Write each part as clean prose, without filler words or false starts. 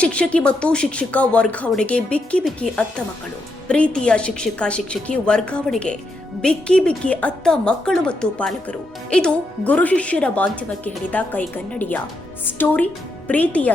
ಶಿಕ್ಷಕಿ ಮತ್ತು ಶಿಕ್ಷಕ ವರ್ಗಾವಣೆಗೆ ಬಿಕ್ಕಿ ಅತ್ತ ಮಕ್ಕಳು. ಪ್ರೀತಿಯ ಶಿಕ್ಷಕಿ ವರ್ಗಾವಣೆಗೆ ಬಿಕ್ಕಿ ಅತ್ತ ಮಕ್ಕಳು ಮತ್ತು ಪಾಲಕರು. ಇದು ಗುರು ಶಿಷ್ಯರ ಬಾಂಧವ್ಯಕ್ಕೆ ಹಿಡಿದ ಕೈಗನ್ನಡಿಯ ಸ್ಟೋರಿ. ಪ್ರೀತಿಯ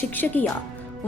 ಶಿಕ್ಷಕಿಯ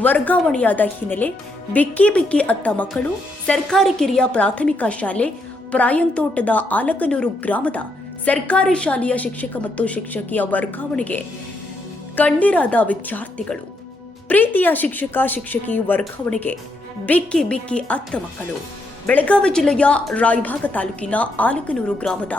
ವರ್ಗಾವಣೆಯಾದ ಹಿನ್ನೆಲೆ ಬಿಕ್ಕಿ ಅತ್ತ ಮಕ್ಕಳು. ಸರ್ಕಾರಿ ಕಿರಿಯ ಪ್ರಾಥಮಿಕ ಶಾಲೆ ಪ್ರಾಯಂತೋಟದ ಆಲಕನೂರು ಗ್ರಾಮದ ಸರ್ಕಾರಿ ಶಾಲೆಯ ಶಿಕ್ಷಕ ಮತ್ತು ಶಿಕ್ಷಕಿಯ ವರ್ಗಾವಣೆಗೆ ಕಣ್ಣೀರಾದ ವಿದ್ಯಾರ್ಥಿಗಳು. ಪ್ರೀತಿಯ ಶಿಕ್ಷಕಿ ವರ್ಗಾವಣೆಗೆ ಬಿಕ್ಕಿ ಅತ್ತ ಮಕ್ಕಳು. ಬೆಳಗಾವಿ ಜಿಲ್ಲೆಯ ರಾಯಭಾಗ ತಾಲೂಕಿನ ಆಲಕನೂರು ಗ್ರಾಮದ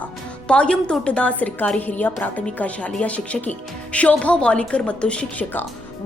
ಪಾಯಂತೋಟದ ಸರ್ಕಾರಿ ಹಿರಿಯ ಪ್ರಾಥಮಿಕ ಶಾಲೆಯ ಶಿಕ್ಷಕಿ ಶೋಭಾ ವಾಲಿಕರ್ ಮತ್ತು ಶಿಕ್ಷಕ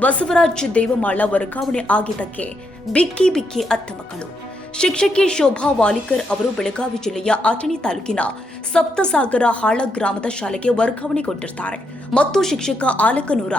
ಬಸವರಾಜ್ ದೇವಮಾಳ ವರ್ಗಾವಣೆ ಆಗಿದ್ದಕ್ಕೆ ಬಿಕ್ಕಿ ಅತ್ತ ಮಕ್ಕಳು. ಶಿಕ್ಷಕಿ ಶೋಭಾ ವಾಲಿಕರ್ ಅವರು ಬೆಳಗಾವಿ ಜಿಲ್ಲೆಯ ಅಥಣಿ ತಾಲೂಕಿನ ಸಪ್ತಸಾಗರ ಹಾಳ ಗ್ರಾಮದ ಶಾಲೆಗೆ ವರ್ಗಾವಣೆಗೊಂಡಿರುತ್ತಾರೆ ಮತ್ತು ಶಿಕ್ಷಕ ಆಲಕನೂರ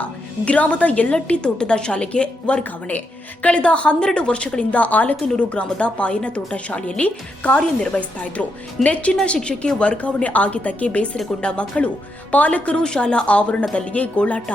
ಗ್ರಾಮದ ಯಲ್ಲಟ್ಟಿ ತೋಟದ ಶಾಲೆಗೆ ವರ್ಗಾವಣೆ. ಕಳೆದ 12 ವರ್ಷಗಳಿಂದ ಆಲಕನೂರು ಗ್ರಾಮದ ಪಾಯನ ತೋಟ ಶಾಲೆಯಲ್ಲಿ ಕಾರ್ಯನಿರ್ವಹಿಸ್ತಾ ಇದ್ರು. ನೆಚ್ಚಿನ ಶಿಕ್ಷಕಿ ವರ್ಗಾವಣೆ ಆಗಿದ್ದಕ್ಕೆ ಬೇಸರಗೊಂಡ ಮಕ್ಕಳು ಪಾಲಕರು ಶಾಲಾ ಆವರಣದಲ್ಲಿಯೇ ಗೋಳಾಟ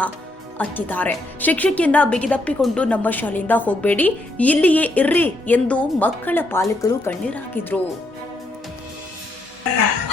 ಹತ್ತಿದ್ದಾರೆ. ಶಿಕ್ಷಕಿಯನ್ನ ಬಿಗಿದಪ್ಪಿಕೊಂಡು ನಮ್ಮ ಶಾಲೆಯಿಂದ ಹೋಗಬೇಡಿ, ಇಲ್ಲಿಯೇ ಇರ್ರಿ ಎಂದು ಮಕ್ಕಳ ಪಾಲಕರು ಕಣ್ಣೀರಾಗಿದ್ರು.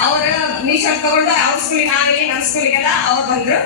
ಅವರು ಮೀಶಲ್ ತಗೊಂಡು ಅವ್ರ ಸ್ಕೂಲಿಗೆ ಆಗಲಿ ನಮ್ಮ ಸ್ಕೂಲಿಗೆಲ್ಲ ಅವ್ರು ಬಂದ್ರು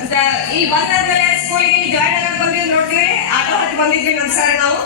ಅಂತ. ಇಲ್ಲಿ ಬಂದಾದ್ಮೇಲೆ ಸ್ಕೂಲಿಗೆ ಜಾಯ್ನ್ ಆಗಕ್ಕೆ ಬಂದಿದ್ದು ನೋಡ್ತೀವಿ. ಆಟೋ ಹತ್ತಿ ಬಂದಿದ್ವಿ ನಮ್ಮ ಸರ್. ನಾವು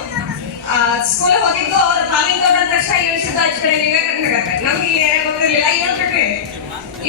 ಸ್ಕೂಲ್ ಹೋಗಿದ್ದು ಅವ್ರು ಕಾಲಿನ ತೋಟ ಅಂತ ತಕ್ಷಣ ಇಳಿಸಿದ್ದು ಆಚೆ ಕಡೆ ವಿವೇಕಾನಗರ. ನಮ್ಗೆ ಈ ಏರಿಯಾ ಗೊತ್ತಿರಲಿಲ್ಲ. ಇಳ್ಬಿಟ್ವಿ.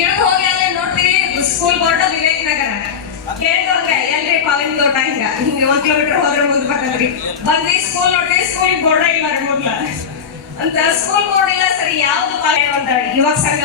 ಇಳಿದು ಹೋಗಿ ಅಲ್ಲೇ ನೋಡ್ತೀವಿ ಸ್ಕೂಲ್ ಬೋರ್ಡ್ ವಿವೇಕಾನಗರ. ಕೇಳಿದವ್ರಿಗೆ ಎಲ್ರಿ ಪಾಲಿನ ತೋಟ ಹಿಂಗೆ 1 ಕಿಲೋಮೀಟರ್ ಹೋದ್ರೆ ಮುಂದೆ ಬರ್ತದ್ರಿ. ಬಂದ್ವಿ ಸ್ಕೂಲ್ ನೋಡ್ತೀವಿ, ಸ್ಕೂಲ್ ಬೋರ್ಡ್ ಇಲ್ಲ ಮೊದ್ಲ ಅಂತ. ಸ್ಕೂಲ್ ಬೋರ್ಡ್ ಇಲ್ಲ ಸರಿ, ಯಾವ್ದು ಪಾಲಿ ಅಂತ ಯುವಕ ಸಂಘ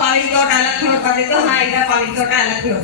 ಪಾಲಿನ ತೋಟ ಅಲಕ್ನೂರ್ ಬಂದಿತ್ತು. ಇದ ಪಾಲಿನ ತೋಟ ಅಲಕ್ನೂರ್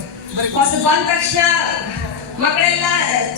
ಹೊಸ ಬಂದ ತಕ್ಷಣ ಮಕ್ಕಳೆಲ್ಲ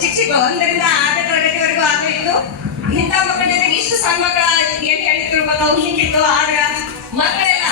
ಚಿಕ್ಕ 1ರಿಂದ 6ನೇ ತರಗತಿವರೆಗೂ ಆಗಿತ್ತು. ಇಂಥ ಮಕ್ಕಳ ಜೊತೆಗೆ ಇಷ್ಟು ಸಣ್ಣ ಮಕ್ಕಳ ಏನ್ ಹೇಳಿದ್ರು ಗೊತ್ತಾವು ಹಿಂಗಿತ್ತು. ಆದ್ರ ಮಕ್ಕಳೆಲ್ಲ